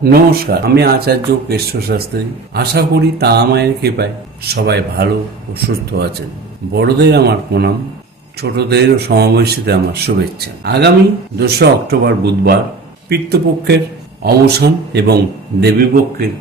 নমস্কার, আমি আচার্য কেশব শাস্ত্রী। আশা করি তারা মায়ের কৃপায় সবাই ভালো ও সুস্থ আছেন। বড়দের আমার প্রণাম, ছোটদের ও সমবয়সীদের আমার শুভেচ্ছা। আগামী 2 অক্টোবর বুধবার পিতৃপক্ষের অবসান এবং দেবীপক্ষের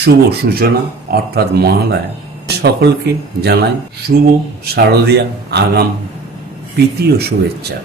শুভ সূচনা অর্থাৎ মহালয়া। সকলকে জানাই শুভ শারদীয়া আগাম প্রীতি ও শুভেচ্ছা।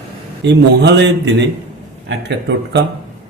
এই মহালয়ের দিনে একটা টোটকা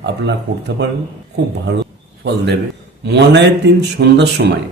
আপনারা করতে পারেন, খুব ভালো ফল দেবে। মহালয়ের দিন সন্ধ্যার সময়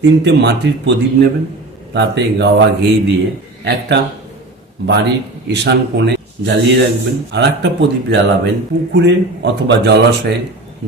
3টে মাটির প্রদীপ নেবেন, তাতে গাওয়া ঘি দিয়ে একটা বাড়ির ঈশান কোণে জ্বালিয়ে রাখবেন। আর একটা প্রদীপ জ্বালাবেন পুকুরে অথবা জলাশয়ে।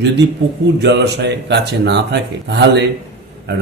যদি পুকুর জলাশয়ে কাছে না থাকে তাহলে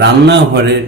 রান্নাঘরের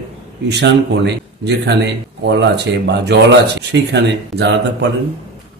ঈশান কোণে, যেখানে কল আছে বা জল আছে, সেইখানে জ্বালাতে পারেন।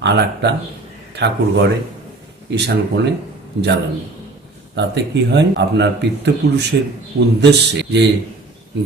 আর একটা ঠাকুর ঘরে ঈশান কোণে জ্বালানো। তাতে কি হয়, আপনার পিতৃপুরুষের উদ্দেশ্যে যে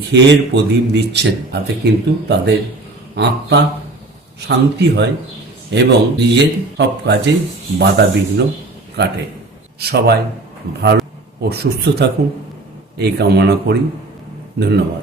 ঘিয়ের প্রদীপ দিচ্ছেন, তাতে কিন্তু তাদের আত্মা শান্তি হয় এবং নিজের সব কাজে বাধা বিঘ্ন কাটে। সবাই ভালো ও সুস্থ থাকুন এই কামনা করি। ধন্যবাদ।